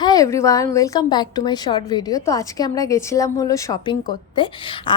হ্যাঁ everyone, welcome back to my short video. তো আজকে আমরা গেছিলাম হলো শপিং করতে।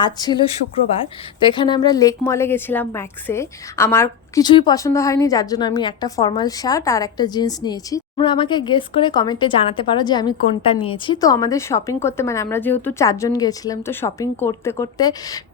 আজ ছিল শুক্রবার। তো এখানে আমরা লেক মলে গেছিলাম ম্যাক্সে। আমার কিছুই পছন্দ হয়নি, যার জন্য আমি একটা ফর্মাল শার্ট আর একটা জিন্স নিয়েছি। তোমরা আমাকে গেস করে কমেন্টে জানাতে পারো যে আমি কোনটা নিয়েছি। তো আমাদের শপিং করতে আমরা যেহেতু 4জন গিয়েছিলাম, তো শপিং করতে করতে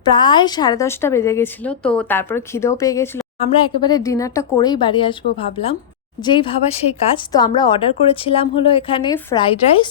প্রায় 10:30 বেজে গেছিলো। তো তারপরে খিদেও পেয়ে গেছিলো। আমরা একেবারে ডিনারটা করেই বাড়ি আসবো ভাবলাম, যেই ভাবা সেই কাজ। তো আমরা অর্ডার করেছিলাম হলো এখানে ফ্রাইড রাইস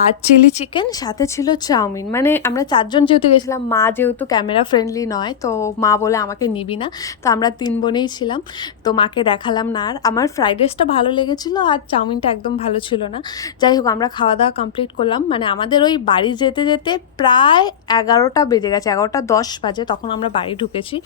আর চিলি চিকেন, সাথে ছিল চাউমিন। মানে আমরা 4জন যেহেতু গেছিলাম, মা যেহেতু ক্যামেরা ফ্রেন্ডলি নয়, তো মা বলে আমাকে নিবি না। তো আমরা 3 বোনেই ছিলাম। তো মাকে দেখালাম না। আর আমার ফ্রাইড রাইসটা ভালো লেগেছিলো আর চাউমিনটা একদম ভালো ছিল না। যাই হোক, আমরা খাওয়া দাওয়া কমপ্লিট করলাম। মানে আমাদের ওই বাড়ি যেতে যেতে প্রায় 11টা বেজে গেছে, 11টা 10 বাজে তখন আমরা বাড়ি ঢুকেছি।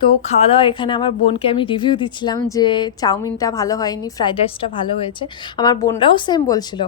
তো খাওয়া দাওয়া এখানে আমার বোনকে আমি রিভিউ দিচ্ছিলাম যে চাউমিনটা ভালো হয়নি, ফ্রাইড রাইসটা ভালো হয়েছে। আমার বোনরাও সেম বলছিল।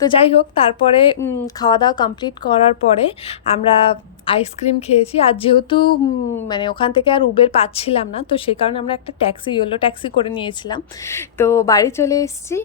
তো যাই হোক, তারপরে খাওয়া দাওয়া কমপ্লিট করার পরে আমরা আইসক্রিম খেয়েছি। আর যেহেতু মানে ওখান থেকে আর উবের পাচ্ছিলাম না, তো সেই কারণে আমরা একটা ট্যাক্সি, ইয়েলো ট্যাক্সি করে নিয়েছিলাম। তো বাড়ি চলে এসেছি।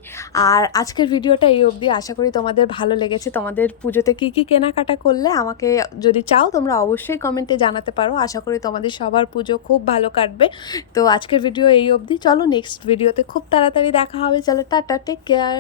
আর আজকের ভিডিওটা এই অবধি। আশা করি তোমাদের ভালো লেগেছে। তোমাদের পুজোতে কী কী কেনাকাটা করলে আমাকে যদি চাও তোমরা অবশ্যই কমেন্টে জানাতে পারো। আশা করি তোমাদের সবার পুজো খুব ভালো কাটবে। তো আজকের ভিডিও এই অবধি। চলো নেক্সট ভিডিওতে খুব তাড়াতাড়ি দেখা হবে। চলো টাটা, টেক কেয়ার।